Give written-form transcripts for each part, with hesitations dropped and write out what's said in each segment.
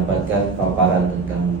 mendapatkan paparan tentang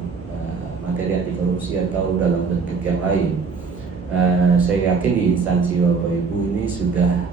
materi anti korupsi atau dalam bentuk yang lain. Saya yakin di instansi Bapak Ibu ini sudah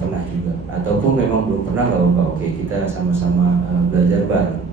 pernah juga, ataupun memang belum pernah nggak Bapak, oke kita sama-sama belajar bareng.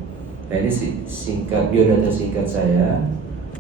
Nah ini singkat biodata singkat saya,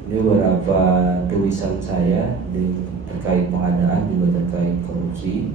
ini beberapa tulisan saya terkait pengadaan juga terkait korupsi.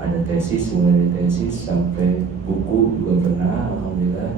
Ada tesis, mulai dari tesis sampai buku juga pernah, alhamdulillah.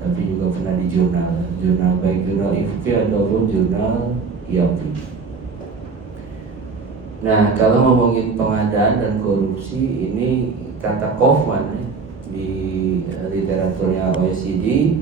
Tapi juga pernah di jurnal baik jurnal IFP ataupun jurnal IAPI. Nah, kalau ngomongin pengadaan dan korupsi, ini kata Kaufman di literaturnya OECD,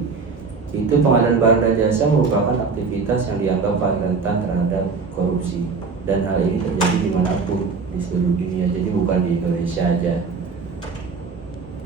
itu pengadaan barang dan jasa merupakan aktivitas yang dianggap paling rentan terhadap korupsi. Dan hal ini terjadi dimanapun di seluruh dunia, jadi bukan di Indonesia aja.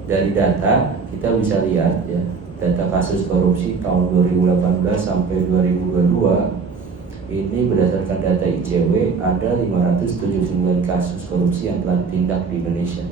Dari data, kita bisa lihat ya, data kasus korupsi tahun 2018 sampai 2022, ini berdasarkan data ICW, ada 579 kasus korupsi yang telah ditindak di Indonesia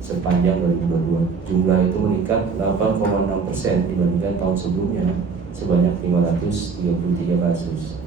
sepanjang 2022. Jumlah itu meningkat 8,6% dibandingkan tahun sebelumnya, sebanyak 533 kasus.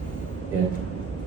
Ya.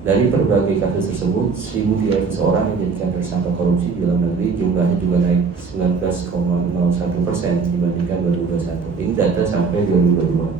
Dari berbagai kasus tersebut, 1.300 orang yang dijadikan tersangka korupsi di dalam negeri, jumlahnya juga naik 19,01% dibandingkan 2021. Ini data sampai 2022.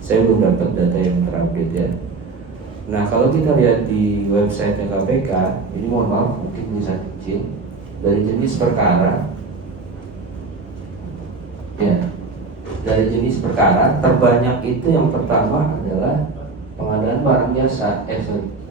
Saya belum dapat data yang terupdate ya. Nah, kalau kita lihat di website KPK, ini mohon maaf mungkin bisa kecil, dari jenis perkara, ya, dari jenis perkara terbanyak itu yang pertama adalah pengadaan barang jasa,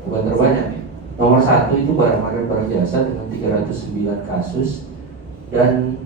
bukan terbanyak ya. Nomor 1 itu barang jasa dengan 309 kasus, dan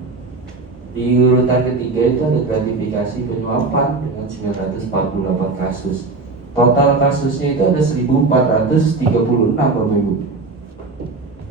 di urutan ketiga itu ada gratifikasi penyuapan dengan 948 kasus. Total kasusnya itu ada 1.436 Bapak Ibu.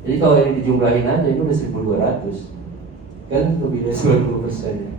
Jadi kalau ini dijumlahin aja itu udah 1.200, kan lebih dari 90%.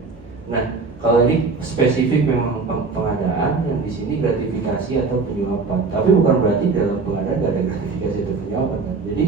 Nah, kalau ini spesifik memang pengadaan, yang di sini gratifikasi atau penyuapan. Tapi bukan berarti dalam pengadaan gak ada gratifikasi atau penyuapan kan? Jadi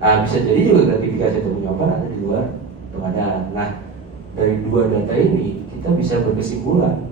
bisa jadi juga gratifikasi atau penyuapan ada di luar pengadaan. Nah, dari dua data ini kita bisa berkesimpulan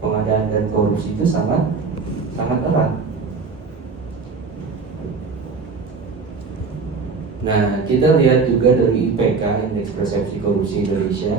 pengadaan dan korupsi itu sangat erat. Nah, kita lihat juga dari IPK, Indeks Persepsi Korupsi Indonesia,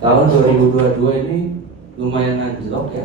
tahun 2022 ini lumayan anjlok ya.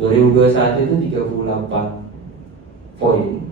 2021 itu 38 poin.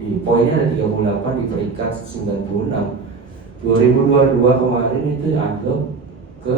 Di poinnya ada 38 di peringkat 96. 2022 kemarin itu anjlok ke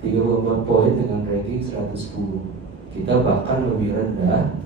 34 poin dengan ranking 110. Kita bahkan lebih rendah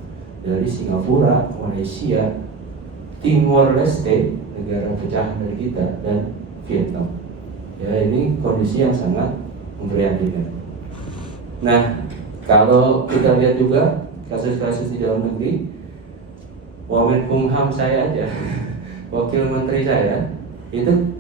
dari Singapura, Malaysia, Timor Leste, negara pecahan dari kita, dan Vietnam. Ya, ini kondisi yang sangat memprihatinkan. Nah, kalau kita lihat juga kasus-kasus di dalam negeri, Wamenkumham saya aja, wakil menteri saya itu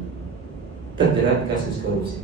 terjerat kasus korupsi.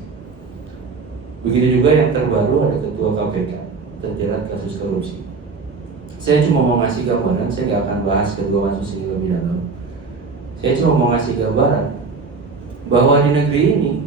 Begitu juga yang terbaru ada ketua KPK terjerat kasus korupsi. Saya cuma mau ngasih gambaran, saya nggak akan bahas kedua kasus ini lebih dalam. Saya cuma mau ngasih gambaran bahwa di negeri ini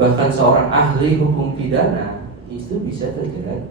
bahkan seorang ahli hukum pidana itu bisa terjerat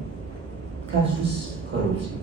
kasus korupsi.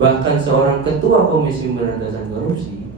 Bahkan seorang ketua Komisi Pemberantasan Korupsi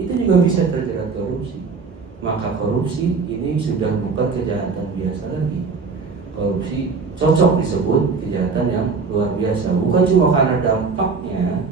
itu juga bisa terjerat korupsi. Maka korupsi ini sudah bukan kejahatan biasa lagi. Korupsi cocok disebut kejahatan yang luar biasa, bukan cuma karena dampaknya,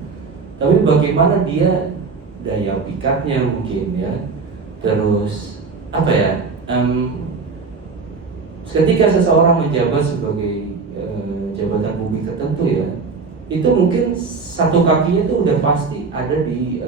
tapi bagaimana dia daya pikatnya mungkin ya. Terus apa ya? Ketika seseorang menjabat sebagai jabatan publik tertentu ya, itu mungkin satu kakinya itu udah pasti ada di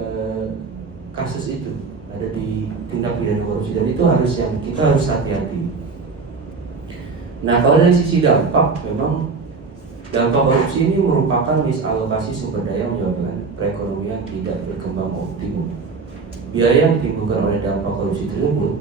kasus itu, ada di tindak pidana korupsi, dan itu kita harus hati-hati. Nah, kalau dari sisi dampak, memang dampak korupsi ini merupakan misalokasi sumber daya menyebabkan perekonomian tidak berkembang optimum. Biaya yang ditimbulkan oleh dampak korupsi tersebut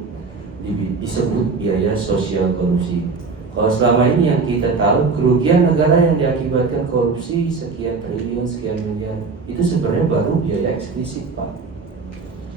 disebut biaya sosial korupsi. Kalau selama ini yang kita tahu, kerugian negara yang diakibatkan korupsi sekian triliun, sekian miliar, itu sebenarnya baru biaya eksplisit Pak.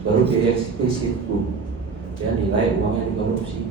Baru biaya eksplisit Bu, ya, nilai uang yang dikorupsi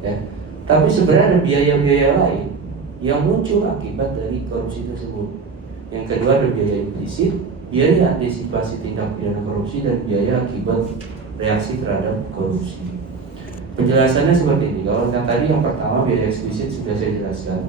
ya. Tapi sebenarnya ada biaya-biaya lain yang muncul akibat dari korupsi tersebut. Yang kedua ada biaya implisit, biaya antisipasi tindak pidana korupsi, dan biaya akibat reaksi terhadap korupsi. Penjelasannya seperti ini. Kalau yang tadi yang pertama biaya eksplisit sudah saya jelaskan.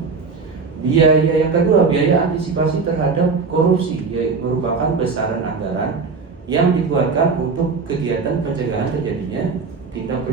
Biaya yang kedua, biaya antisipasi terhadap korupsi, yaitu merupakan besaran anggaran yang dikeluarkan untuk kegiatan pencegahan terjadinya tindak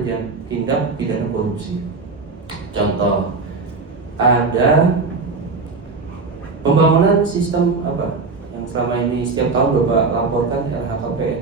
pidana korupsi. Contoh, ada pembangunan sistem apa yang selama ini setiap tahun Bapak laporkan LHKPN,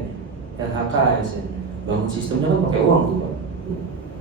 LHK ASN. Bangun sistemnya kan pakai uang tuh Pak.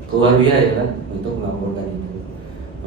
Keluar biaya kan untuk melaporkan itu.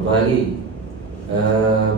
Apalagi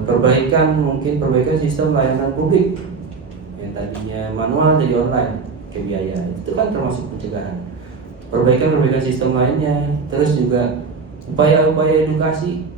perbaikan sistem layanan publik yang tadinya manual jadi online, ke biaya. Itu kan termasuk pencegahan. Perbaikan sistem lainnya, terus juga upaya-upaya edukasi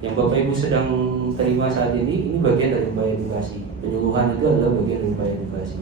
yang Bapak Ibu sedang terima saat ini bagian dari upaya edukasi. Penyuluhan itu adalah bagian dari upaya edukasi.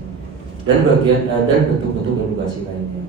Dan bentuk-bentuk edukasi lainnya.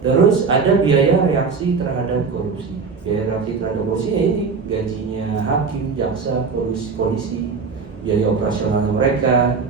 Terus ada biaya reaksi terhadap korupsi. Biaya reaksi terhadap korupsi ya ini gajinya hakim, jaksa, polisi, biaya operasionalnya mereka.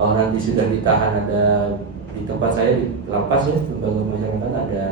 Kalau nanti sudah ditahan, ada di tempat saya di lapas ya, lembaga masyarakat, ada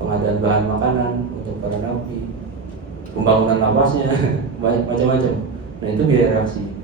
pengadaan bahan makanan untuk para napi, pembangunan lapasnya, macam-macam. Nah itu biaya reaksi.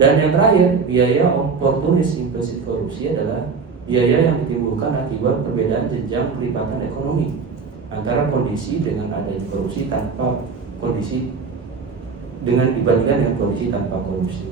Dan yang terakhir, biaya oportunis implisit korupsi adalah biaya yang ditimbulkan akibat perbedaan jenjang pelibatan ekonomi antara kondisi dengan adanya korupsi tanpa kondisi dibandingkan dengan kondisi tanpa korupsi.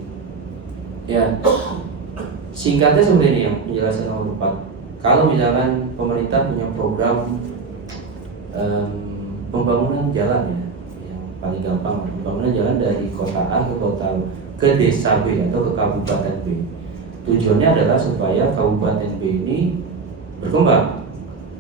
Ya, singkatnya seperti ini yang penjelasan nomor 4. Kalau misalkan pemerintah punya program pembangunan jalan ya, yang paling gampang pembangunan jalan dari kota A ke desa B atau ke kabupaten B. Tujuannya adalah supaya kabupaten B ini berkembang,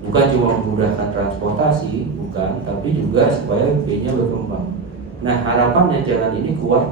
bukan cuma memudahkan transportasi, bukan, tapi juga supaya B-nya berkembang. Nah harapannya jalan ini kuat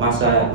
masa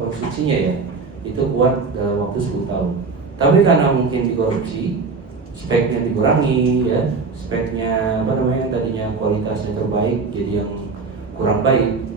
konstruksinya ya, itu kuat dalam waktu 10 tahun. Tapi karena mungkin dikorupsi, speknya dikurangi ya, speknya tadinya kualitasnya terbaik jadi yang kurang baik.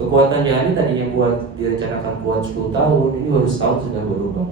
Kekuatan jalan ini tadinya direncanakan kuat 10 tahun, ini baru setahun sudah berubah.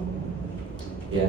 Ya,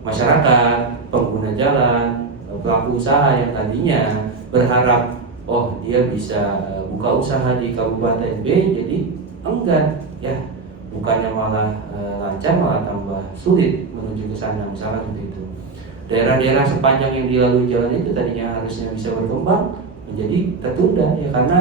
masyarakat, pengguna jalan, pelaku usaha yang tadinya berharap dia bisa buka usaha di kabupaten B, jadi enggan ya, bukannya malah lancar, malah tambah sulit menuju ke sana, misalkan seperti itu. Daerah-daerah sepanjang yang dilalui jalan itu tadinya harusnya bisa berkembang, menjadi tertunda ya karena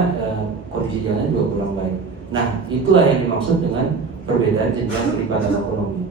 kondisi jalan juga kurang baik. Nah itulah yang dimaksud dengan perbedaan jenjang pelibatan ekonomi.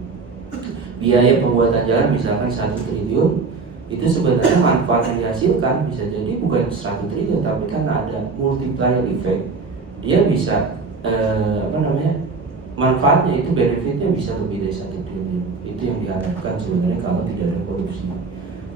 Biaya pembuatan jalan misalkan 1 triliun, itu sebenarnya manfaat yang dihasilkan bisa jadi bukan 1 triliun, tapi karena ada multiplier effect, dia bisa manfaatnya itu, benefitnya bisa lebih dari 1 triliun. Itu yang diharapkan sebenarnya kalau tidak ada korupsi.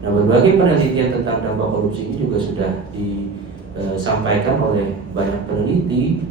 Nah berbagai penelitian tentang dampak korupsi ini juga sudah disampaikan oleh banyak peneliti.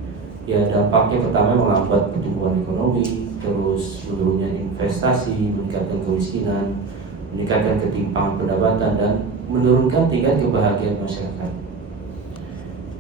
Ya dampaknya pertama menghambat pertumbuhan ekonomi, terus menurunnya investasi, meningkatkan kemiskinan, meningkatkan ketimpangan pendapatan, dan menurunkan tingkat kebahagiaan masyarakat.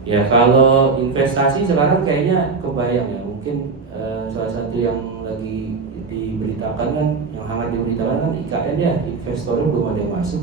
Ya kalau investasi sekarang kayaknya kebayang ya, mungkin salah satu yang lagi diberitakan kan, yang hangat diberitakan kan IKN ya, investornya belum ada yang masuk.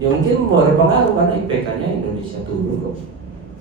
Ya mungkin berpengaruh karena IPK-nya Indonesia turun kok.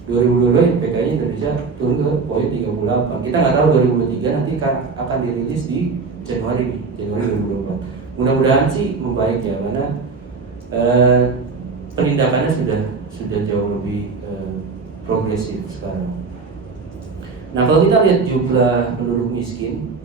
2022 IPK-nya Indonesia turun ke poin 38. Kita nggak tahu 2023 nanti akan dirilis di Januari 2024. Mudah-mudahan sih membaik ya, karena penindakannya sudah jauh lebih progresif sekarang. Nah kalau kita lihat jumlah penduduk miskin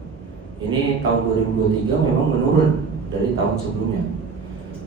ini tahun 2023 memang menurun dari tahun sebelumnya.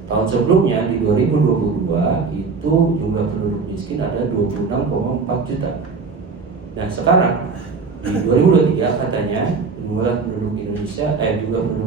Tahun sebelumnya di 2022 itu jumlah penduduk miskin ada 26,4 juta. Nah sekarang di 2023 katanya jumlah penduduk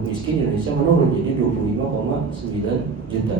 miskin Indonesia menurun jadi 25,9 juta.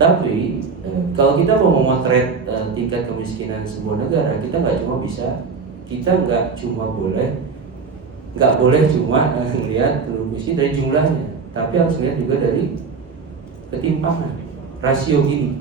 Tapi kalau kita mau memotret tingkat kemiskinan sebuah negara, kita nggak boleh cuma melihat penduduk miskin dari jumlahnya, tapi harus melihat juga dari ketimpangan rasio gini.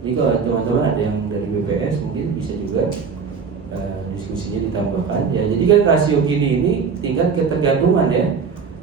Jadi kalau teman-teman ada yang dari BPS mungkin bisa juga diskusinya ditambahkan ya. Jadi kan rasio Gini ini tingkat ketergantungan ya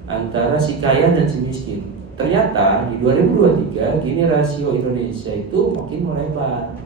antara si kaya dan si miskin. Ternyata di 2023 Gini rasio Indonesia itu makin melebar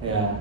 ya.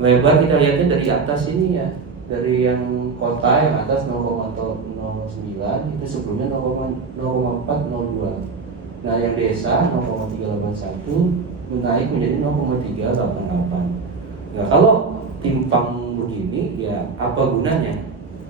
Lebar kita lihatnya dari atas ini ya, dari yang kota yang atas 0,09 itu sebelumnya 0,402. Nah yang desa 0,381 naik menjadi 0,388. Nah kalau timpang begini ya apa gunanya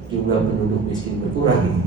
jumlah penduduk miskin berkurang?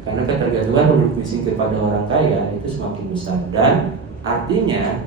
Karena ketergantungan penduduk miskin kepada orang kaya itu semakin besar, dan artinya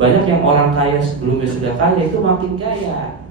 banyak yang orang kaya sebelumnya sudah kaya itu makin kaya.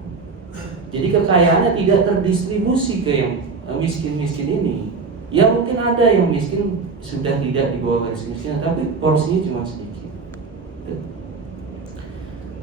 Jadi kekayaannya tidak terdistribusi ke yang miskin-miskin ini. Ya mungkin ada yang miskin sudah tidak di bawah garis kemiskinan, tapi porsinya cuma sedikit.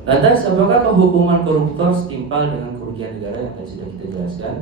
Lantas, apakah hukuman koruptor setimpal dengan kerugian negara yang tadi sudah kita jelaskan?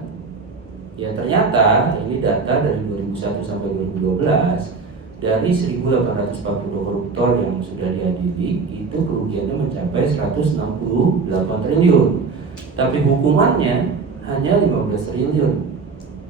Ya ternyata ini data dari 2001 sampai 2012, dari 1.842 koruptor yang sudah diadili itu kerugiannya mencapai 168 triliun. Tapi hukumannya hanya 15 triliun.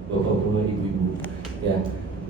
Bapak-bapak, ibu-ibu. Ya,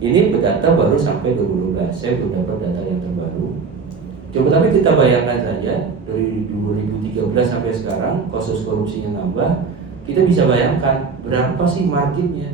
ini data baru sampai 2012. Saya belum dapat data yang terbaru. Coba tapi kita bayangkan saja dari 2013 sampai sekarang kasus korupsinya nambah. Kita bisa bayangkan berapa sih marginnya,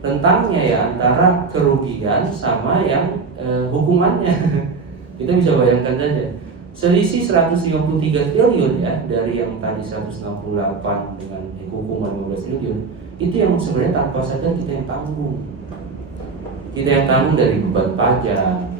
rentangnya ya antara kerugian sama yang hukumannya. Kita bisa bayangkan saja. Selisih 153 triliun ya dari yang tadi 168 dengan hukuman 15 triliun. Itu yang sebenarnya tanpa sadar kita yang tanggung. Kita yang tanggung dari beban pajak,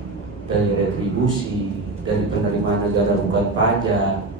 dari retribusi, dari penerimaan negara bukan pajak,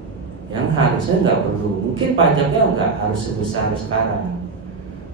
yang harusnya nggak perlu. Mungkin pajaknya nggak harus sebesar sekarang,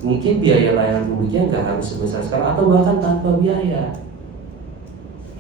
mungkin biaya layanan publiknya nggak harus sebesar sekarang, atau bahkan tanpa biaya.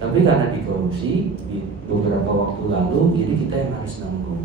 Tapi karena dikorupsi di beberapa waktu lalu, jadi kita yang harus nanggung.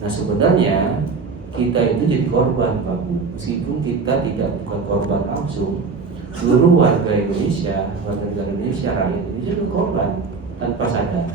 Nah sebenarnya kita itu jadi korban, Pak Bu. Meskipun kita tidak bukan korban langsung, seluruh warga Indonesia, warga negara Indonesia, rakyat Indonesia itu korban tanpa sadar.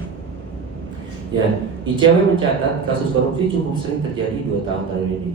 Ya, ICW mencatat kasus korupsi cukup sering terjadi 2 tahun terakhir ini.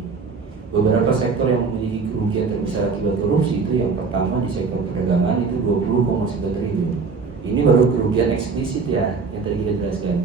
Beberapa sektor yang memiliki kerugian terbesar akibat korupsi itu yang pertama di sektor perdagangan itu 20,9 triliun. Ini baru kerugian eksplisit ya yang tadi kita jelaskan.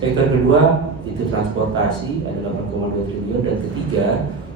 Sektor kedua itu transportasi ada 8,2 triliun, dan ketiga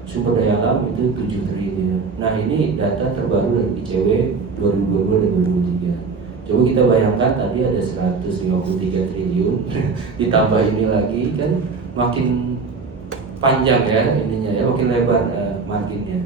sumber daya alam itu 7 triliun. Nah ini data terbaru dari ICW 2022 dan 2023. Coba kita bayangkan tadi ada 153 triliun ditambah ini lagi kan makin panjang ya ininya ya, makin lebar marginnya.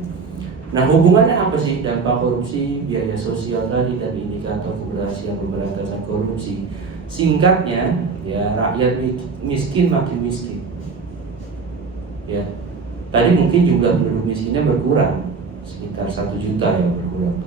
Nah hubungannya apa sih dampak korupsi, biaya sosial tadi, dan indikator keberhasilan pemberantasan korupsi? Singkatnya ya, rakyat miskin makin miskin. Ya, tadi mungkin jumlah penduduk miskinnya berkurang sekitar 1 juta ya berkurang.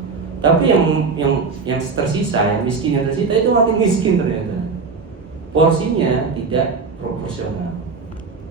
Tapi yang tersisa, yang miskin yang tersisa itu makin miskin ternyata. Porsinya tidak proporsional.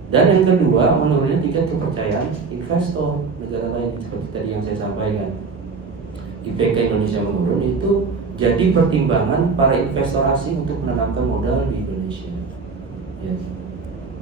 Dan yang kedua, menurunnya tingkat kepercayaan investor negara lain seperti tadi yang saya sampaikan. IPK Indonesia menurun itu jadi pertimbangan para investor asing untuk menanamkan modal di Indonesia. Ya.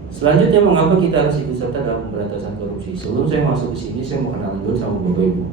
Selanjutnya, mengapa kita harus ikut serta dalam pemberantasan korupsi? Sebelum saya masuk ke sini, saya mau kenalan dulu sama Bapak Ibu.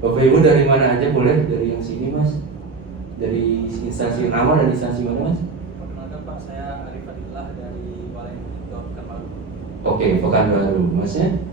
Bapak Ibu dari mana aja boleh? Dari yang sini Mas? Dari instansi nama dan instansi mana Mas? Perkenalkan Pak, saya Arif Fadillah dari Balai Pekanbaru. Oke, Pekanbaru. Masnya?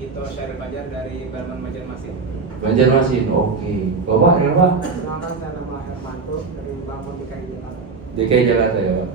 Itu Syarif Fajar dari Barman Banjarmasin. Banjarmasin. Oke. Bapak dari Pak? Perkenalkan, saya nama Hermanto dari Bangun DKI Jakarta. DKI Jakarta ya Pak.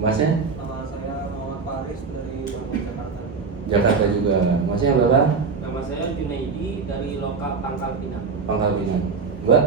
Masnya? Nama saya Muhammad Faris dari Bangun Jakarta. Jakarta juga. Masnya Bapak? Nama saya Junaidi dari lokal Pangkal Pinang. Pangkal Pinang. Mbak?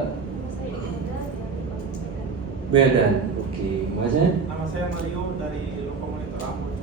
Medan. Oke. Masnya? Nama saya Mario dari Lokomotor Ambon.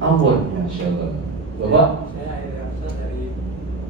Ambon. Masya Allah. Bapak? Saya Airi Hamzah dari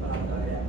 Palangkaraya.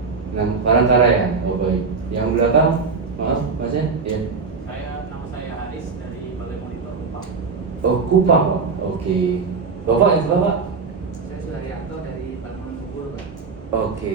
Palangkaraya. Oh baik. Yang belakang? Maaf, Masnya? Ya. Nama saya Haris dari Balai Monitor Kupang. Oh, Kupang, Pak. Oke. Bapak yang sebelah, Pak? Saya Sudaryanto dari Bangun Kubur, Pak. Oke.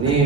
Ini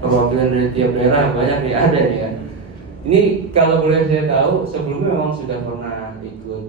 perwakilan dari tiap daerah banyak nih, ada nih ya. Ini kalau boleh saya tahu, sebelumnya memang sudah pernah ikut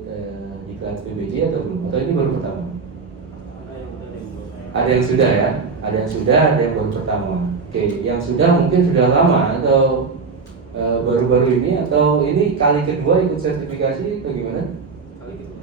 diklat PBJ atau belum? Atau ini baru pertama? Ada yang udah demo. Saya Ada yang sudah ya, ada yang sudah, ada yang baru pertama. Oke, yang sudah mungkin sudah lama atau baru-baru ini, atau ini kali kedua ikut sertifikasi atau gimana?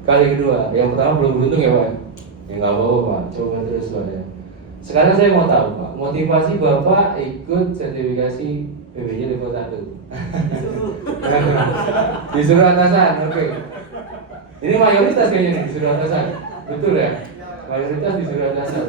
Kali kedua. Yang pertama belum beruntung ya Pak? Ya nggak apa-apa Pak, coba terus Pak ya. Sekarang saya mau tahu Pak, motivasi Bapak ikut sertifikasi PBJ level 1. Disuruh atasan, oke. Ini mayoritas kayaknya nih, disuruh atasan. Betul ya? Mayoritas disuruh atasan.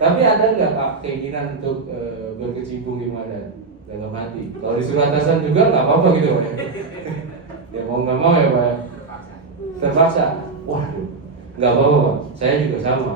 Tapi ada nggak Pak keinginan untuk berkecimpung di mana dalam hati? Kalau disuruh atasan juga nggak apa-apa gitu Pak ya? Ya mau nggak mau ya Pak. Terpaksa. Waduh, nggak apa-apa Pak. Saya juga sama.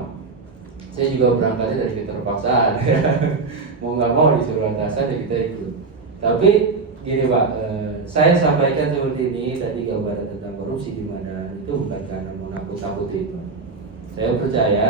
Saya juga berangkatnya dari keterpaksaan. Mau nggak mau disuruh atasan ya kita ikut. Tapi gini Pak, saya sampaikan seperti ini tadi gambaran tentang korupsi di mana itu bukan karena mau nakut-nakutin Pak. Saya percaya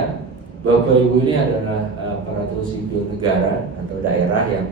Bapak Ibu ini adalah aparatur sipil negara atau daerah yang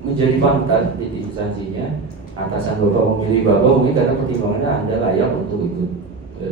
menjadi panutan di instansinya. Atasan Bapak memilih Bapak mungkin karena pertimbangannya Anda layak untuk ikut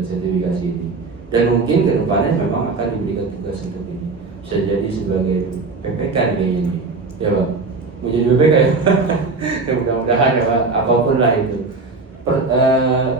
sertifikasi ini. Dan mungkin ke depannya memang akan diberikan tugas untuk ini. Bisa jadi sebagai PPK kayak ini, ya Pak. Menjadi PPK ya. Ya mudah-mudahan ya Pak. Apapun lah itu.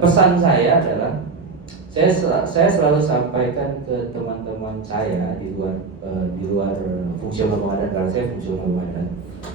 Pesan saya adalah saya selalu sampaikan ke teman-teman saya di luar fungsional pengadaan. Karena saya fungsional pengadaan.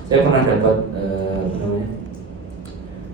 Saya pernah dapat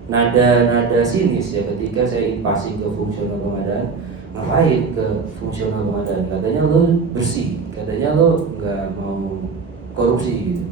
nada sinis ya ketika saya passing ke fungsional pengadaan. Ngapain ke fungsional pengadaan? Katanya lo bersih, katanya lo nggak mau korupsi gitu.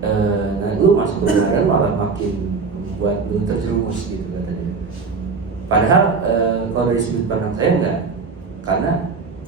Nah lo masuk ke pengadaan malah makin membuat lo terjerumus gitu katanya. Padahal kalau dari sudut pandang saya enggak, karena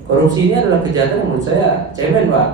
korupsi ini adalah kejahatan yang menurut saya cemen Pak.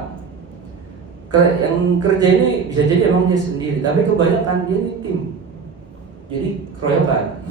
Yang kerja ini bisa jadi emang dia sendiri, tapi kebanyakan dia ini tim, jadi keroyokan.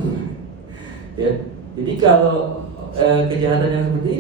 Ya, jadi kalau kejahatan yang seperti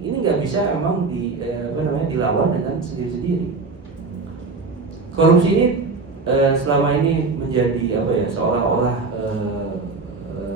ini nggak bisa emang dilawan dengan sendiri-sendiri. Korupsi ini selama ini menjadi seolah-olah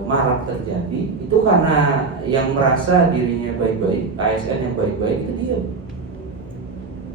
marak terjadi itu karena yang merasa dirinya baik-baik, ASN yang baik-baik itu diam.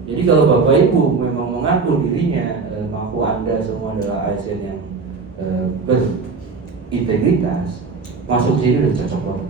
Jadi kalau Bapak Ibu memang mengaku dirinya mengaku Anda semua adalah ASN yang berintegritas, masuk sini udah cocok banget.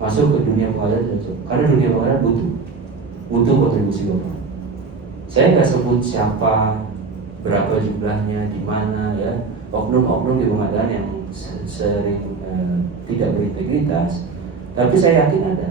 Masuk ke dunia pengadaan cocok. Karena dunia pengadaan butuh kontribusi Bapak. Saya nggak sebut siapa, berapa jumlahnya, di mana ya. Oknum-oknum di pengadaan yang sering tidak berintegritas. Tapi saya yakin ada.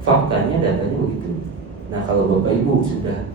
Faktanya, datanya begitu. Nah kalau Bapak Ibu sudah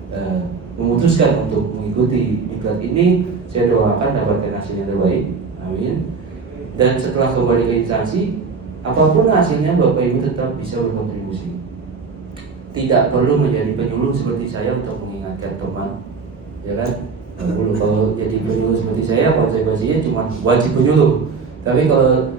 memutuskan untuk mengikuti diklat ini, saya doakan dapatkan hasil yang terbaik. Amin. Dan setelah kembali ke instansi, apapun hasilnya Bapak Ibu tetap bisa berkontribusi. Tidak perlu menjadi penyuluh seperti saya untuk mengingatkan teman, ya kan? Tidak perlu. Kalau jadi penyuluh seperti saya, konsekuensinya cuma wajib penyuluh. Tapi kalau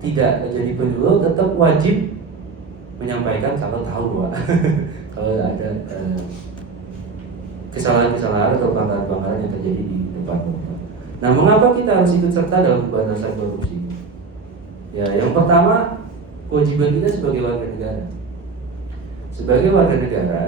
tidak menjadi penyuluh, tetap wajib menyampaikan kalau tahu Pak. Kalau ada kesalahan-kesalahan atau pelanggaran-pelanggaran yang terjadi di depan Bapak. Nah, mengapa kita harus ikut serta dalam pemberantasan korupsi? Ya, yang pertama, kewajiban kita sebagai warga negara. Sebagai warga negara,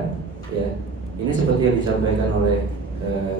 ya, ini seperti yang disampaikan oleh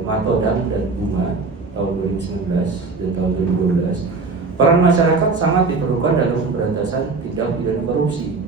Matodang dan Bunga tahun 2019 dan tahun 2012. Peran masyarakat sangat diperlukan dalam pemberantasan tindak pidana korupsi.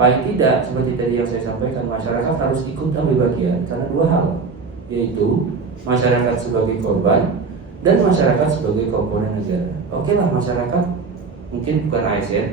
Paling tidak, seperti tadi yang saya sampaikan, masyarakat harus ikut ambil bagian karena dua hal, yaitu masyarakat sebagai korban dan masyarakat sebagai komponen negara. Oke lah, masyarakat mungkin bukan ASN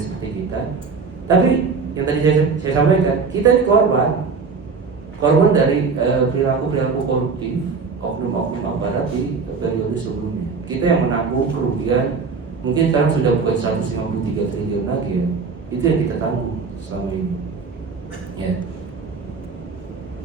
seperti kita, tapi yang tadi saya sampaikan, kita ini korban dari perilaku koruptif oknum-oknum aparat di periode sebelumnya. Kita yang menanggung kerugian, mungkin sekarang sudah bukan 153 triliun lagi ya. Itu yang kita tanggung selama ini. Ya.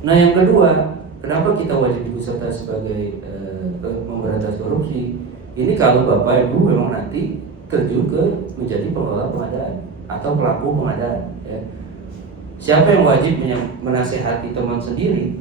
Nah yang kedua, kenapa kita wajib ikut serta sebagai memberantas korupsi? Ini kalau Bapak Ibu memang nanti terjun ke menjadi pengelola pengadaan atau pelaku pengadaan. Ya. Siapa yang wajib menasehati teman sendiri?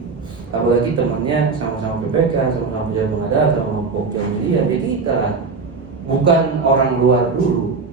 Apalagi temannya sama-sama PPK, sama-sama penjaga pengadaan, sama pokja media, ya kita lah. Bukan orang luar dulu.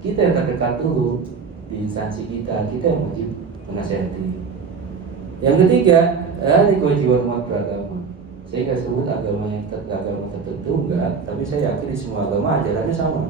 Kita yang terdekat dulu di instansi kita yang wajib menasehati. Yang ketiga, ini kewajiban umat beragama. Saya nggak sebut agama tertentu enggak, tapi saya yakin di semua agama ajarannya sama.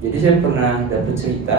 Jadi saya pernah dapat cerita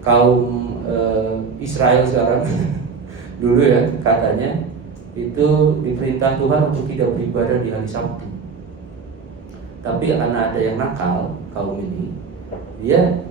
kaum Israel sekarang dulu ya, katanya itu diperintah Tuhan untuk tidak beribadah di hari Sabtu. Tapi karena ada yang nakal kaum ini, dia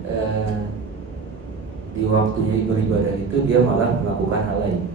di waktunya beribadah itu dia malah melakukan hal lain.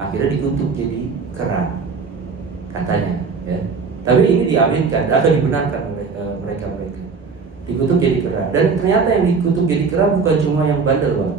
Akhirnya dikutuk jadi kera, katanya. Ya. Tapi ini diaminkan atau dibenarkan oleh mereka. Dikutuk jadi kera. Dan ternyata yang dikutuk jadi kera bukan cuma yang bandel, Pak.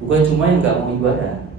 Bukan cuma yang nggak mau ibadah.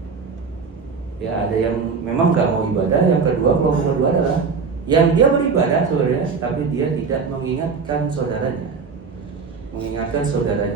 Ya, ada yang memang nggak mau ibadah. Yang kedua, kelompok kedua adalah yang dia beribadah sebenarnya, tapi dia tidak mengingatkan saudaranya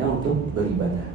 untuk beribadah.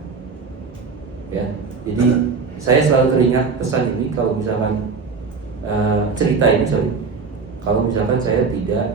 Ya, jadi saya selalu teringat pesan ini kalau misalkan kalau misalkan saya tidak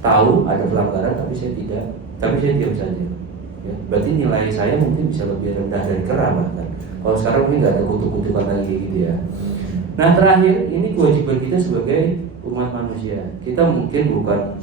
tahu ada pelanggaran, tapi saya diam saja. Ya, berarti nilai saya mungkin bisa lebih rendah dari kera bahkan. Kalau sekarang mungkin nggak ada kutuk-kutukan lagi gitu ya. Nah terakhir, ini kewajiban kita sebagai umat manusia. Kita mungkin bukan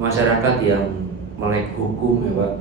masyarakat yang melek hukum ya Pak,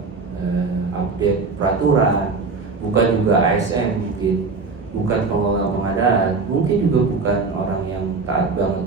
update peraturan, bukan juga ASN mungkin, bukan pengelola pengadaan, mungkin juga bukan orang yang taat banget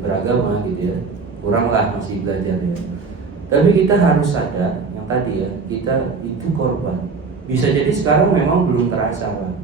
beragama gitu ya. Kurang lah, masih belajar ya. Tapi kita harus sadar yang tadi ya, kita itu korban. Bisa jadi sekarang memang belum terasa Pak.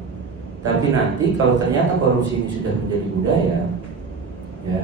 Tapi nanti kalau ternyata korupsi ini sudah menjadi budaya, ya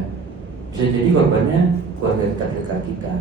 bisa jadi korbannya keluarga terdekat kita.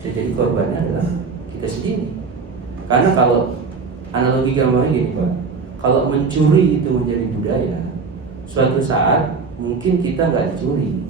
Bisa jadi korbannya adalah kita sendiri. Karena kalau analogi gampangnya gini Pak, kalau mencuri itu menjadi budaya, suatu saat mungkin kita nggak dicuri,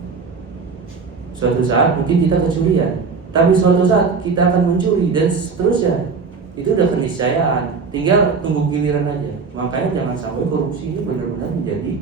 suatu saat mungkin kita kecurian, tapi suatu saat kita akan mencuri dan seterusnya. Itu udah keniscayaan, tinggal tunggu giliran aja. Makanya jangan sampai korupsi ini benar-benar menjadi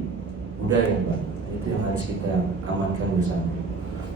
budaya Pak. Itu yang harus kita amankan bersama.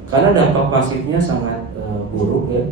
Karena dampak pasifnya sangat buruk ya.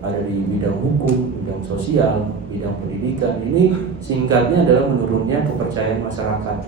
Ada di bidang hukum, bidang sosial, bidang pendidikan. Ini singkatnya adalah menurunnya kepercayaan masyarakat,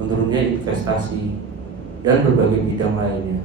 menurunnya investasi, dan berbagai bidang lainnya.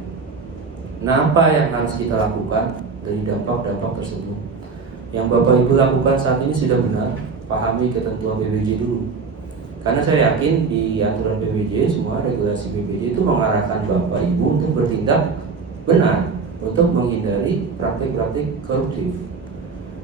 Nah, apa yang harus kita lakukan dari dampak-dampak tersebut? Yang Bapak Ibu lakukan saat ini sudah benar, pahami ketentuan PBJ dulu. Karena saya yakin di aturan PBJ, semua regulasi PBJ itu mengarahkan Bapak Ibu untuk bertindak benar, untuk menghindari praktik-praktik koruptif.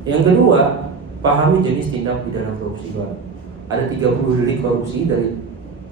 Yang kedua, pahami jenis tindak pidana korupsi Pak. Ada 30 delik korupsi, dari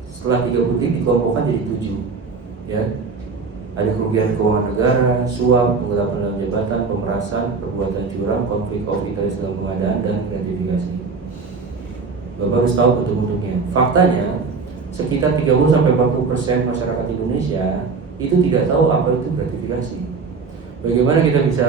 setelah 30 delik dikelompokkan jadi 7 ya. Ada kerugian keuangan negara, suap, penggelapan dalam jabatan, pemerasan, perbuatan curang, konflik of interest dalam pengadaan, dan gratifikasi. Bapak harus tahu bentuk-bentuknya. Faktanya, sekitar 30-40% masyarakat Indonesia itu tidak tahu apa itu gratifikasi. Bagaimana kita bisa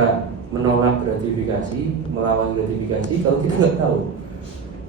menolak gratifikasi, melawan gratifikasi kalau kita nggak tahu?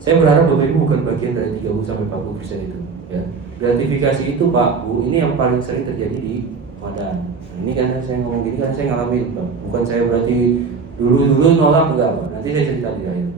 Saya berharap Bapak Ibu bukan bagian dari 30-40% itu. Ya. Gratifikasi itu Pak Bu, ini yang paling sering terjadi di pengadaan. Ini kan saya ngomong gini karena saya ngalamin Pak. Bukan saya berarti dulu nolak, enggak Pak. Nanti saya cerita di akhir.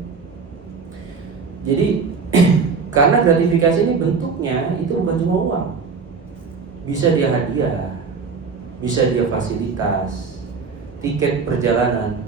Jadi karena gratifikasi ini bentuknya itu bukan cuma uang. Bisa dia hadiah, bisa dia fasilitas, tiket perjalanan,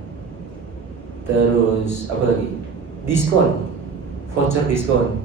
terus apa lagi? Diskon, voucher diskon.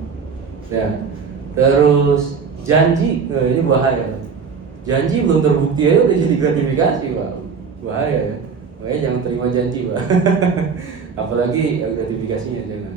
Ya. Terus janji, ini bahaya. Janji belum terbukti ya udah jadi gratifikasi Pak. Bahaya ya. Makanya jangan terima janji Pak. Apalagi gratifikasinya jangan.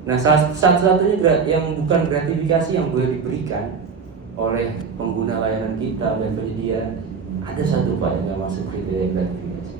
Nah, satu-satunya yang bukan gratifikasi yang boleh diberikan oleh pengguna layanan kita dan penyedia, ada satu Pak yang nggak masuk kriteria gratifikasi,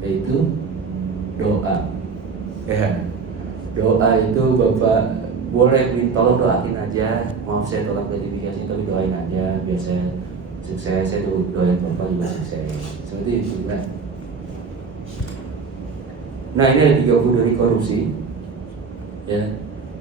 yaitu doa. Ya, doa itu Bapak boleh tolong doain aja. Maaf saya tolak gratifikasi, tapi doain aja biar saya sukses. Saya doain Bapak juga sukses. Seperti itu kan. Nah, ini ada 30 dari korupsi. Ya,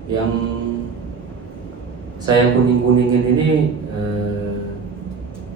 yang saya kuning-kuningin ini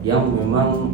yang memang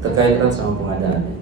terkait erat sama pengadaan.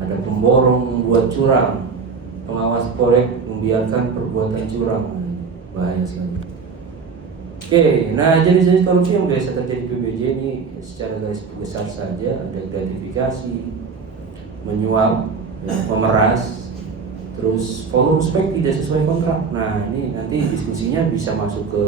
Ada pemborong membuat curang, pengawas proyek membiarkan perbuatan curang. bahaya sekali. Oke, nah jenis-jenis korupsi yang biasa terjadi di PBJ ini secara garis besar saja ada gratifikasi, menyuap, ya, memeras, terus volume spek tidak sesuai kontrak. Nah ini nanti diskusinya bisa masuk ke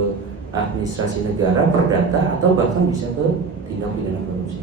administrasi negara, perdata, atau bahkan bisa ke tindak pidana korupsi.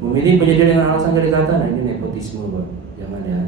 Memilih penyedia dengan alasan kedekatan, nah ini nepotisme, Pak. Jangan ya.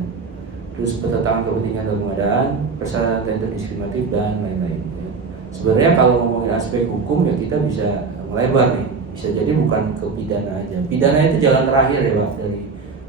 Terus pertentangan kepentingan dalam pengadaan, persyaratan tender diskriminatif dan lain-lain. Ya. Sebenarnya kalau ngomongin aspek hukum ya kita bisa melebar nih. Bisa jadi bukan ke pidana aja. Pidana itu jalan terakhir ya Pak dari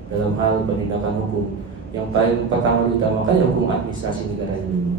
dalam hal penindakan hukum. Yang paling pertama diutamakan ya hukum administrasi negara dulu.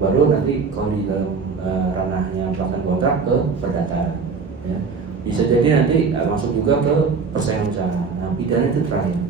Baru nanti kalau di dalam ranahnya pelaksanaan kontrak ke perdataan. Ya. Bisa jadi nanti masuk juga ke persaingan usaha. Nah pidana itu terakhir.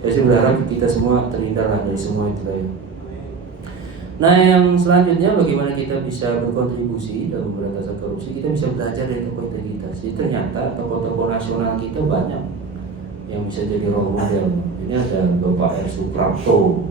Saya sih berharap kita semua terhindar lah dari semua itu ya. Nah yang selanjutnya bagaimana kita bisa berkontribusi dalam pemberantasan korupsi, kita bisa belajar dari tokoh integritas. Jadi ternyata tokoh-tokoh nasional kita banyak yang bisa jadi role model. Ini ada Bapak R. Suprapto,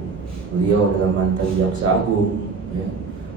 beliau adalah mantan jaksa agung. Ya.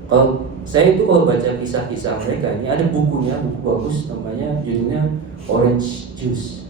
Kalau saya itu kalau baca kisah-kisah mereka ini ada bukunya, buku bagus namanya judulnya Orange Juice.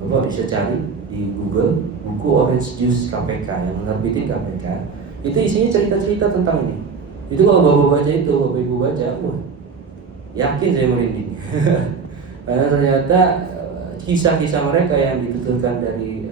Bapak bisa cari di Google buku Orange Juice KPK yang menerbitin KPK. Itu isinya cerita-cerita tentang ini. Itu kalau bapak baca itu, bapak ibu baca, wah, yakin saya merinding. Karena ternyata kisah-kisah mereka yang dituturkan dari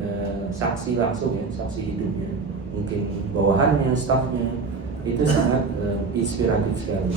saksi langsung ya, saksi hidupnya, mungkin bawahannya, stafnya, itu sangat inspiratif sekali.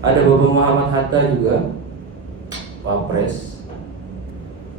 Ada Bapak Muhammad Hatta juga, Wapres,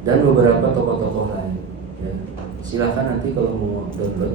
dan beberapa tokoh-tokoh lain. Ya. Silahkan nanti kalau mau download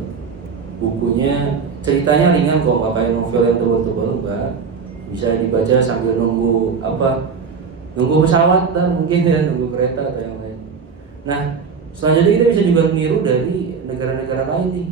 bukunya, ceritanya ringan kok, nggak kayak novel yang tebal-tebal, Mbak. Bisa dibaca sambil nunggu nunggu pesawat dan mungkin ya, nunggu kereta atau yang lain. Nah, selanjutnya kita bisa juga meniru dari negara-negara lain nih.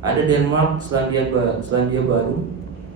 Ada Denmark, Selandia Baru,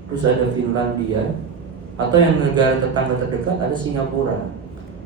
terus ada Finlandia, atau yang negara tetangga terdekat ada Singapura.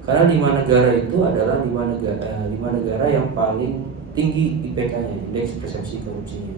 Karena 5 negara itu adalah 5 negara yang paling tinggi IPK-nya, indeks persepsi korupsinya.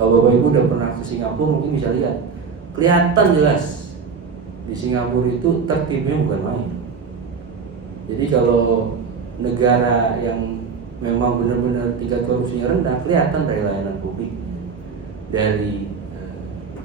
Kalau Bapak Ibu udah pernah ke Singapura mungkin bisa lihat, kelihatan jelas di Singapura itu tertibnya bukan main. Jadi kalau negara yang memang benar-benar tingkat korupsinya rendah, kelihatan dari layanan publik, dari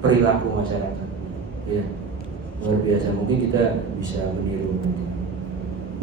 perilaku masyarakat. Ya, luar biasa. Mungkin kita bisa meniru nanti.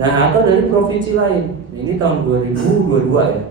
Nah, atau dari provinsi lain. Ini tahun 2022 ya.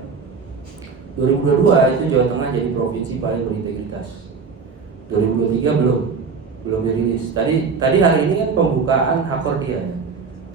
2022 itu Jawa Tengah jadi provinsi paling berintegritas. 2023 belum dirilis. Tadi hari ini kan pembukaan Hakordia ya.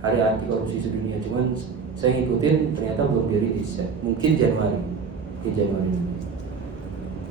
Hari Anti Korupsi Sedunia. Cuman saya ngikutin ternyata belum dirilis ya. Mungkin Januari.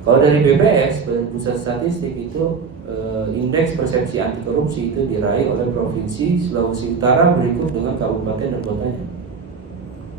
Kalau dari BPS, Badan Pusat Statistik itu indeks persepsi anti korupsi itu diraih oleh Provinsi Sulawesi Utara berikut dengan kabupaten dan kotanya.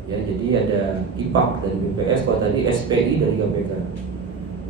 Ya, jadi ada IPAK dari BPS, kalau tadi SPI dari KPK.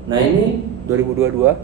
Nah ini 2022.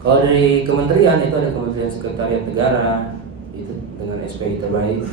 Kalau dari kementerian itu ada Kementerian Sekretariat Negara itu dengan SPI terbaik.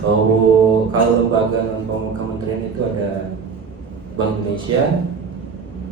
Kalau lembaga non kementerian itu ada Bank Indonesia,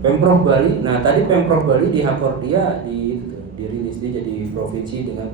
Pemprov Bali. Nah tadi Pemprov Bali di Hakordia dirilis dia jadi provinsi dengan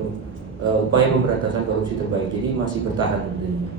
upaya pemberantasan korupsi terbaik. Jadi masih bertahan sebenarnya.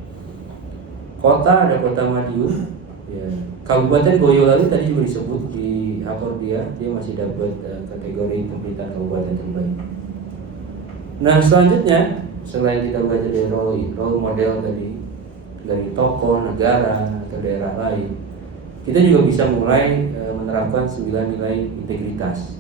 Kota ada Kota Madiun, ya. Kabupaten Boyolali tadi juga disebut di Hakordia, dia masih dapat kategori pemerintahan kabupaten terbaik. Nah selanjutnya selain kita belajar dari role model tadi dari tokoh negara atau daerah lain, kita juga bisa mulai menerapkan 9 nilai integritas.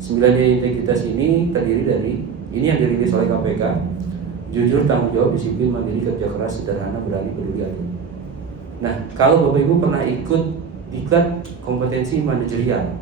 9 nilai integritas ini terdiri dari ini yang dirilis oleh KPK: jujur, tanggung jawab, disiplin, mandiri, kerja keras, sederhana, berani, peduli adil. Nah, kalau Bapak Ibu pernah ikut diklat kompetensi manajerial,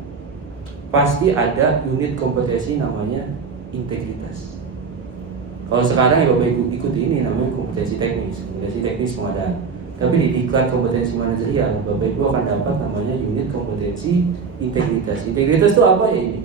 pasti ada unit kompetensi namanya integritas. Kalau sekarang ya Bapak Ibu ikut ini namanya kompetensi teknis pengadaan. Tapi di diklat kompetensi manajerial, Bapak Ibu akan dapat namanya unit kompetensi integritas. Integritas itu apa ya ini?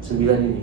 9 ini.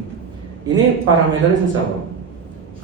Ini parameternya susah Pak.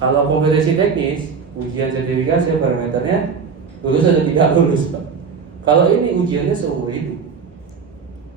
Kalau kompetensi teknis, ujian sertifikasi parameternya lulus atau tidak lulus Pak. Kalau ini ujiannya seumur hidup.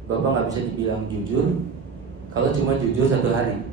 Bapak nggak bisa dibilang jujur kalau cuma jujur 1 hari.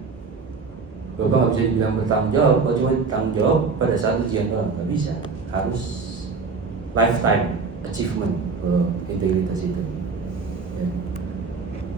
Bapak nggak bisa dibilang bertanggung jawab. Kalau cuma bertanggung jawab pada saat ujian doang nggak bisa. Harus lifetime achievement kalau integritas itu. Ya.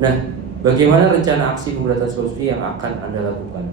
Nah, bagaimana rencana aksi pemberantasan korupsi yang akan Anda lakukan?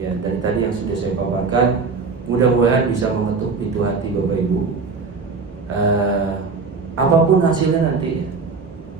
Ya, dari tadi yang sudah saya paparkan, mudah-mudahan bisa mengetuk pintu hati Bapak Ibu. Apapun hasilnya nanti, ya,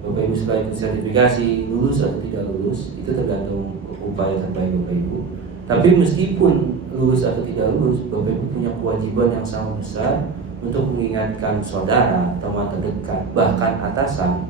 Bapak Ibu setelah ikut sertifikasi, lulus atau tidak lulus, itu tergantung upaya terbaik Bapak Ibu. Tapi meskipun lulus atau tidak lulus, Bapak Ibu punya kewajiban yang sangat besar untuk mengingatkan saudara, teman terdekat, bahkan atasan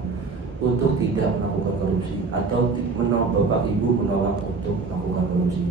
untuk tidak melakukan korupsi atau Bapak Ibu menolak untuk melakukan korupsi.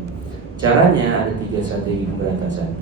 Caranya ada 3 strategi pemberantasan.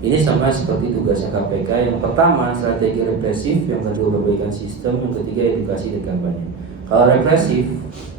Ini sama seperti tugasnya KPK. Yang pertama strategi represif, yang kedua perbaikan sistem, yang ketiga edukasi dan kampanye. Kalau represif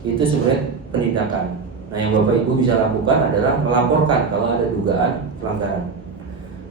itu sebenarnya penindakan. Nah, yang Bapak Ibu bisa lakukan adalah melaporkan kalau ada dugaan pelanggaran.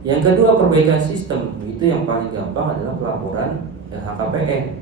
Yang kedua perbaikan sistem, itu yang paling gampang adalah pelaporan LHKPN.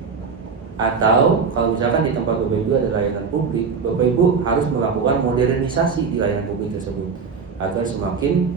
Atau kalau misalkan di tempat Bapak Ibu ada layanan publik, Bapak Ibu harus melakukan modernisasi di layanan publik tersebut agar semakin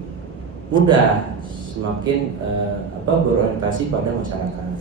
mudah, semakin berorientasi pada masyarakat.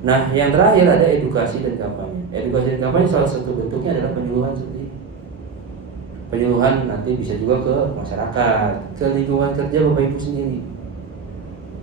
Nah, yang terakhir ada edukasi dan kampanye. Edukasi dan kampanye salah satu bentuknya adalah penyuluhan seperti ini. Penyuluhan nanti bisa juga ke masyarakat, ke lingkungan kerja Bapak Ibu sendiri.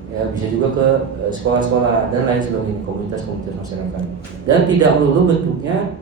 Ya, bisa juga ke sekolah-sekolah dan lain sebagainya, komunitas-komunitas masyarakat. Dan tidak melulu bentuknya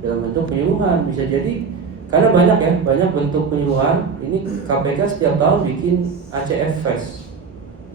dalam bentuk penyuluhan, bisa jadi karena banyak bentuk penyuluhan. Ini KPK setiap tahun bikin ACF Fest,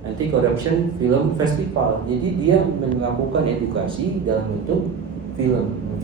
Anti Corruption Film Festival. Jadi dia melakukan edukasi dalam bentuk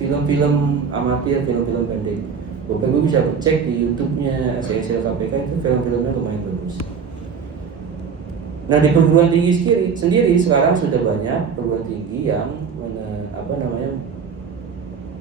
film amatir, film-film pendek. Bapak Ibu bisa cek di YouTube-nya SESL KPK, itu film-filmnya lumayan bagus. Nah, di perguruan tinggi sendiri sekarang sudah banyak perguruan tinggi yang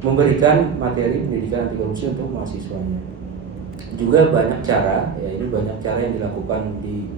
memberikan materi pendidikan anti korupsi untuk mahasiswanya. Juga banyak cara, ya ini banyak cara yang dilakukan di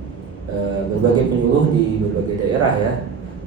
berbagai penyuluh di berbagai daerah ya.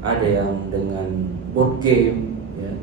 Ada yang dengan board game, ya,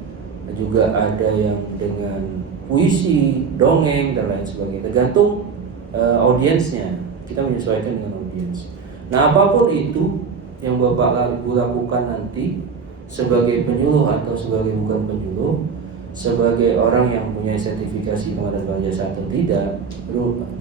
juga ada yang dengan puisi, dongeng dan lain sebagainya. Tergantung audiensnya, kita menyesuaikan dengan audiens. Nah, apapun itu yang Bapak Ibu lakukan nanti sebagai penyuluh atau sebagai bukan penyuluh, sebagai orang yang punya sertifikasi pengadaan barang jasa atau tidak,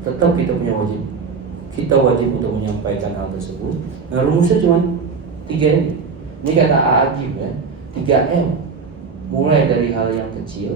tetap kita wajib untuk menyampaikan hal tersebut. Nah, rumusnya cuma 3 ini kata Agim ya, 3M. Mulai dari hal yang kecil,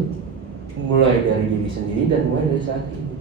mulai dari diri sendiri, dan mulai dari saat ini.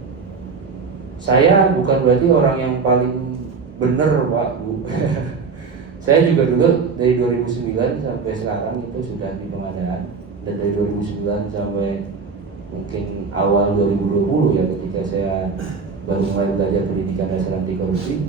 Saya bukan berarti orang yang paling benar Pak Bu. Saya juga dulu dari 2009 sampai sekarang itu sudah di pengadaan, dan dari 2009 sampai mungkin awal 2020 ya, ketika saya baru mulai belajar pendidikan dasar anti korupsi,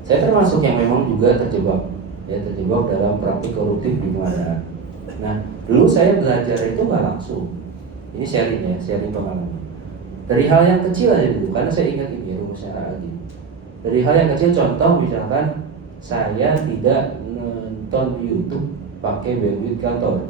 saya termasuk yang memang juga terjebak dalam praktik koruptif di pengadaan. Nah, dulu saya belajar itu nggak langsung. Ini sharing pengalaman. Dari hal yang kecil aja dulu, karena saya ingat ini rumusnya lagi. Dari hal yang kecil, contoh misalkan saya tidak nonton YouTube pakai bandwidth kantor,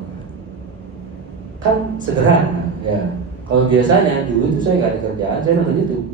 kan sederhana ya. Kalau biasanya dulu itu saya nggak ada kerjaan, saya nonton YouTube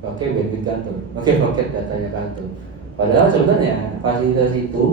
pakai bandwidth kantor, pakai paket datanya kantor. Padahal sebenarnya fasilitas itu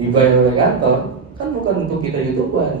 dibayar oleh kantor, kan bukan untuk kita YouTuber.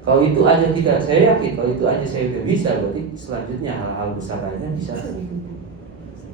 Kalau itu aja tidak, saya yakin kalau itu aja saya udah bisa, berarti selanjutnya hal-hal besar lainnya bisa mengikuti.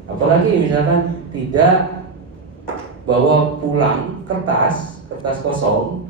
Apalagi misalkan tidak bawa pulang kertas kosong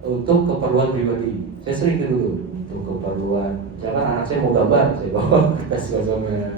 untuk keperluan pribadi. Saya sering dulu untuk keperluan, misalkan anak saya mau gambar, saya bawa kertas kosongnya,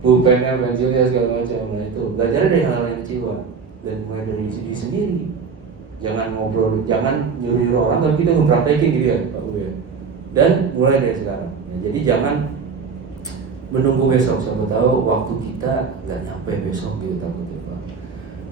pulpennya, pensilnya, segala macam. Nah, itu belajar dari hal-hal yang kecil, Pak. Dan mulai dari diri sendiri. Jangan ngobrol, jangan nyuruh orang, tapi kita ngepraktekin gitu ya Pak Bu ya. Dan mulai dari sekarang ya, jadi jangan menunggu besok, siapa tahu waktu kita nggak nyampe besok gitu takutnya Pak.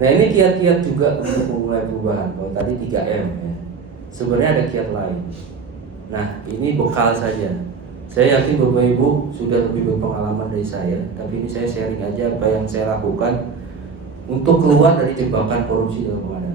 Nah, ini kiat-kiat juga untuk memulai perubahan. Kalau tadi 3M ya, sebenarnya ada kiat lain. Nah, ini bekal saja. Saya yakin Bapak Ibu sudah lebih berpengalaman dari saya, tapi ini saya sharing aja apa yang saya lakukan untuk keluar dari jebakan korupsi dalam pengadaan.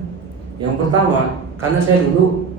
Yang pertama, karena saya dulu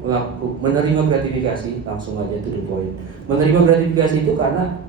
menerima gratifikasi, langsung aja to the point. Menerima gratifikasi itu karena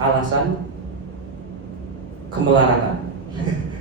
alasan kemelaratan.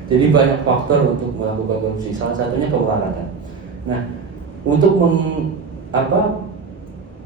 Jadi banyak faktor untuk melakukan korupsi. Salah satunya kemelaratan. Nah, untuk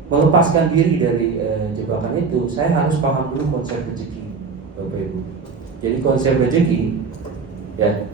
melepaskan diri dari jebakan itu, saya harus paham dulu konsep rezeki, Bapak Ibu. Jadi konsep rezeki, ya,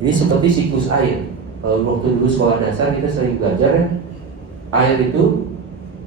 ini seperti siklus air. Kalau waktu dulu sekolah dasar kita sering belajar, ya, air itu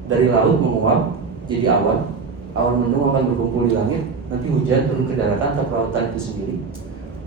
dari laut menguap jadi awan. Awan mendung akan berkumpul di langit, nanti hujan turun ke daratan atau lautan itu sendiri.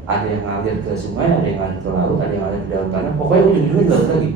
Ada yang ngalir ke sungai, ada yang ngalir ke laut, ada yang ngalir ke dalam tanah. Pokoknya ujung-ujungnya di laut lagi.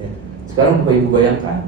Ya. Sekarang Bapak Ibu bayangkan,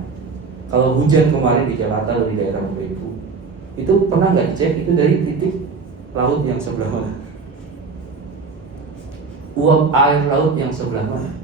kalau hujan kemarin di Jakarta atau di daerah Bapak Ibu, itu pernah nggak dicek itu dari titik laut yang sebelah mana? Uap air laut yang sebelah mana?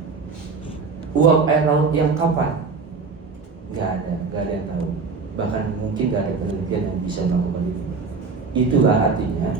Uap air laut yang kapan? Nggak ada yang tahu. Bahkan mungkin nggak ada penelitian yang bisa melakukan itu. Itulah artinya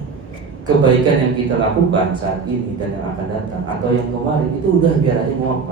kebaikan yang kita lakukan saat ini dan yang akan datang atau yang kemarin itu udah biar aja muap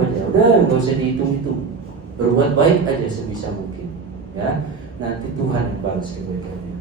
aja, udah nggak usah dihitung-hitung. Berbuat baik aja sebisa mungkin, ya. Nanti Tuhan yang balas kebaikannya.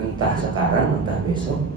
Entah sekarang, entah besok,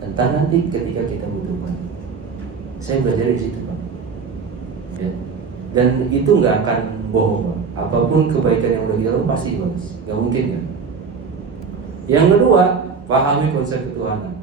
entah nanti ketika kita butuhkan. Saya belajar di situ, Pak. Ya. Dan itu nggak akan bohong, Pak. Apapun kebaikan yang udah kita lakukan pasti bagus, nggak mungkin kan. Yang kedua, pahami konsep ketuhanan.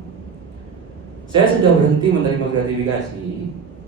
Saya sudah berhenti menerima gratifikasi,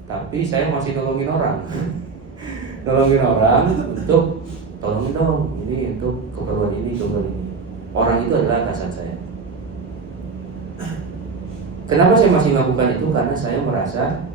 tapi saya masih nolongin orang. Nolongin orang untuk tolongin dong, ini untuk keperluan ini, keperluan ini. Orang itu adalah atasan saya. Kenapa saya masih melakukan itu? Karena saya merasa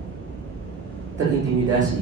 terintimidasi,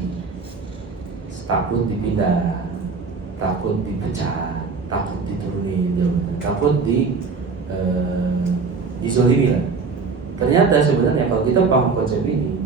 takut dipindah, takut dipecat, takut diturunin jabatan, takut dizolimi lah. Ternyata sebenarnya kalau kita paham konsep ini,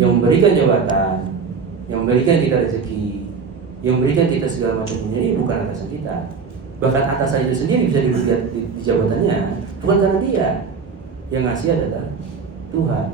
yang memberikan jabatan, yang memberikan kita rezeki, yang memberikan kita segala macam ini bukan atasan kita. Bahkan atasan itu sendiri bisa diberikan di jabatannya bukan karena dia, yang ngasih adalah Tuhan.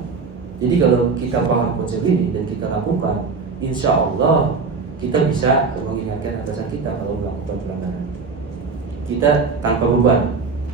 Jadi kalau kita paham konsep ini dan kita lakukan, insya Allah kita bisa mengingatkan atasan kita kalau melakukan pelanggaran. Kita tanpa beban,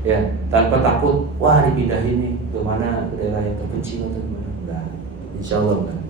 ya, tanpa takut, wah dipindahin nih ke mana, ke daerah yang terpencil atau gimana. Enggak, insya Allah enggak.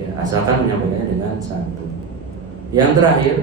Ya, asalkan menyampaikannya dengan santun. Yang terakhir,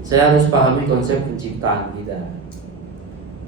saya harus pahami konsep penciptaan kita.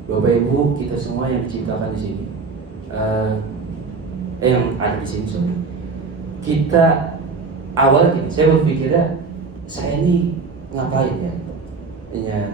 Bapak Ibu, kita semua yang diciptakan di sini, yang ada di sini, sorry. Kita awal gini, saya berpikirnya saya ini ngapain ya?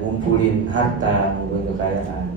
Ngumpulin harta, ngumpulin kekayaan,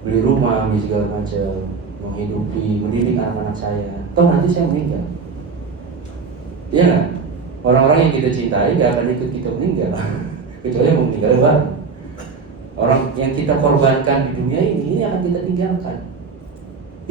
beli rumah, beli segala macam, menghidupi, mendidik anak-anak saya. Toh nanti saya meninggal, iya nggak? Orang-orang yang kita cintai gak akan ikut kita meninggal, kecuali mau meninggal bareng. Orang yang kita korbankan di dunia ini akan kita tinggalkan.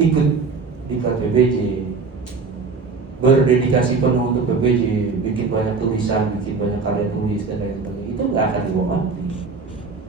Ikut diklat PBJ, berdedikasi penuh untuk PBJ, bikin banyak tulisan, bikin banyak karya tulis dan lain sebagainya, itu nggak akan dibawa mati.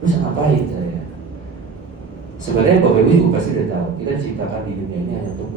Terus ngapain saya? Sebenarnya Bapak Ibu juga pasti udah tahu, kita diciptakan di dunia ini hanya untuk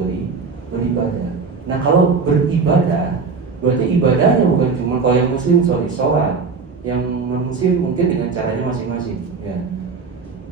beribadah. Nah kalau beribadah, berarti ibadahnya bukan cuma kalau yang Muslim sholat, yang non Muslim mungkin dengan caranya masing-masing. Ya.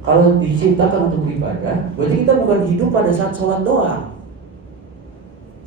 Kalau diciptakan untuk beribadah, berarti kita bukan hidup pada saat sholat doang.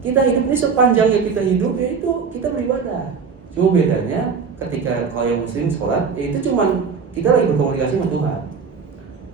Kita hidup ini sepanjangnya kita hidup, yaitu kita beribadah. Cuma bedanya ketika kalau yang Muslim sholat, ya itu cuma kita lagi berkomunikasi sama Tuhan.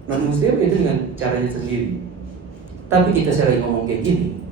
Non Muslim itu dengan caranya sendiri. Tapi kita sering ngomong kayak gini,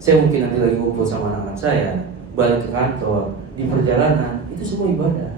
saya mungkin nanti lagi ngobrol sama anak-anak saya, balik ke kantor, di perjalanan, itu semua ibadah.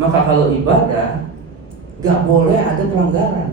Maka kalau ibadah, gak boleh ada pelanggaran.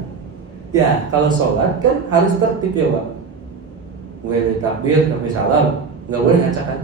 Ya, kalau sholat kan harus tertib ya Pak. Mulai dari takbir sampai salam, gak boleh ngacak kan.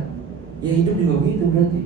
Ya hidup juga begitu berarti.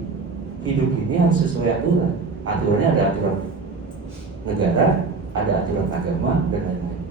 Hidup ini harus sesuai aturan. Aturannya ada aturan negara, ada aturan agama, dan lain-lain.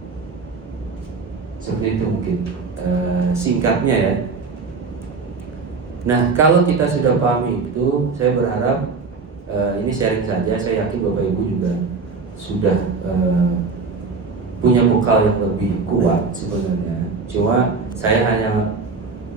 Seperti itu mungkin singkatnya ya. Nah, kalau kita sudah pahami itu, saya berharap ini sharing saja. Saya yakin Bapak Ibu juga sudah punya bekal yang lebih kuat sebenarnya. Cuma saya hanya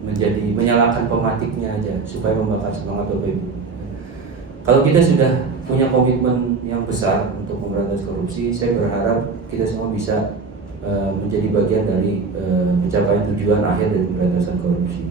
menyalakan pematiknya aja supaya membakar semangat Bapak Ibu. Kalau kita sudah punya komitmen yang besar untuk memberantas korupsi. Saya berharap kita semua bisa menjadi bagian dari pencapaian tujuan akhir dari pemberantasan korupsi.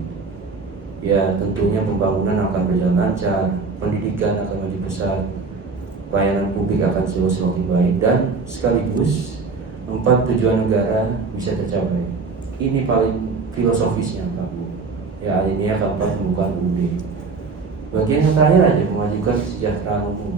Ya, tentunya pembangunan akan berjalan lancar, pendidikan akan maju pesat, pelayanan publik akan semakin baik, dan sekaligus 4 tujuan negara bisa tercapai. Ini paling filosofisnya Pak Bu. Ya, alinea keempat pembukaan UUD. Bagian yang terakhir aja, memajukan kesejahteraan umum.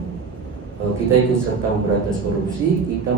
Kalau kita ikut serta memberantas korupsi, kita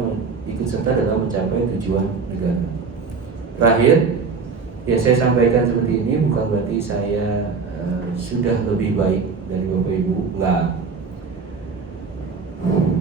ikut serta dalam mencapai tujuan negara. Terakhir, ya saya sampaikan seperti ini bukan berarti saya sudah lebih baik dari Bapak Ibu, enggak.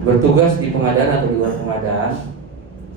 Bertugas di pengadaan atau di luar pengadaan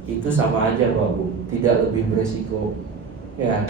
itu sama aja Pak Bu, tidak lebih beresiko. Ya,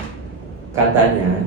katanya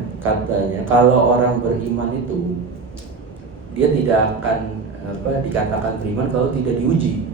kalau orang beriman itu dia tidak akan dikatakan beriman kalau tidak diuji.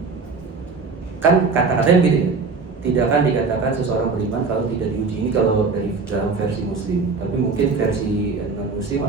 Kan kata-katanya begitu ya. Tidak akan dikatakan seseorang beriman kalau tidak diuji. Ini kalau dari dalam versi Muslim. Tapi mungkin versi non Muslim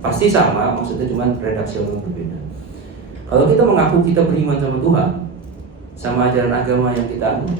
pasti sama, maksudnya cuma redaksional berbeda. Kalau kita mengaku kita beriman sama Tuhan, sama ajaran agama yang kita anut,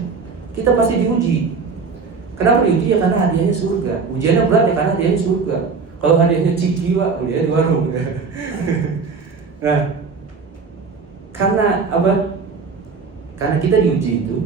kita pasti diuji. Kenapa diuji? Ya karena hadiahnya surga. Ujiannya berat ya karena hadiahnya surga. Kalau hadiahnya ciki Pak, dia di warung. Nah, karena apa? Karena kita diuji itu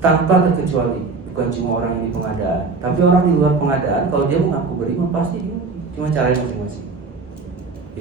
tanpa terkecuali, bukan cuma orang yang di pengadaan, tapi orang di luar pengadaan kalau dia mengaku beriman pasti diuji, cuma caranya masing-masing.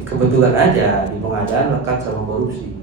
Kebetulan aja di pengadaan lekat sama korupsi,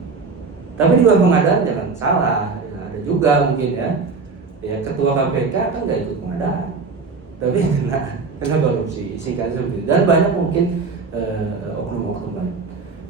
tapi di luar pengadaan jangan salah, ada juga mungkin ya ketua KPK kan nggak ikut pengadaan, tapi kena korupsi, singkat seperti itu. Dan banyak mungkin oknum-oknum lain.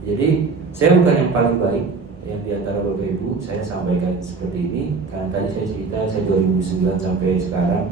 Jadi saya bukan yang paling baik yang diantara Bapak Ibu, saya sampaikan seperti ini karena tadi saya cerita saya 2009 sampai sekarang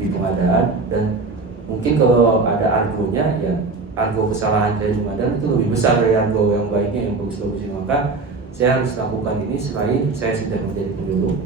di pengadaan, dan mungkin kalau ada argonya ya argo kesalahan saya di pengadaan itu lebih besar dari argo yang baiknya yang bagus-bagus. Maka saya harus lakukan ini selain saya sudah menjadi penyuluh.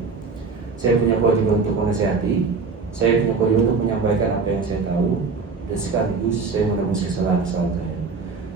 Saya punya kewajiban untuk menasihati, saya punya kewajiban untuk menyampaikan apa yang saya tahu, dan sekaligus saya menebus kesalahan-kesalahan saya.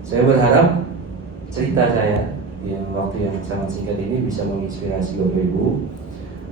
Saya berharap cerita saya yang waktu yang sangat singkat ini bisa menginspirasi Bapak Ibu.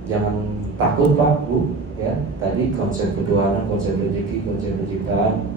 Jangan takut Pak Bu, ya. Tadi konsep ketuhanan, konsep rezeki, konsep penciptaan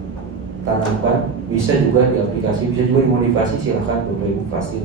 tanamkan, bisa juga diaplikasi, bisa juga dimotivasi. Silakan Bapak Ibu, pasti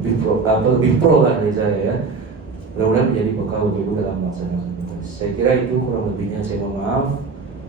lebih pro lah dari saya ya. Mudah-mudahan menjadi bekal Bapak Ibu dalam melaksanakan tugas. Saya kira itu kurang lebihnya, saya mohon maaf.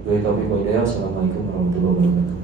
Assalamualaikum warahmatullahi wabarakatuh.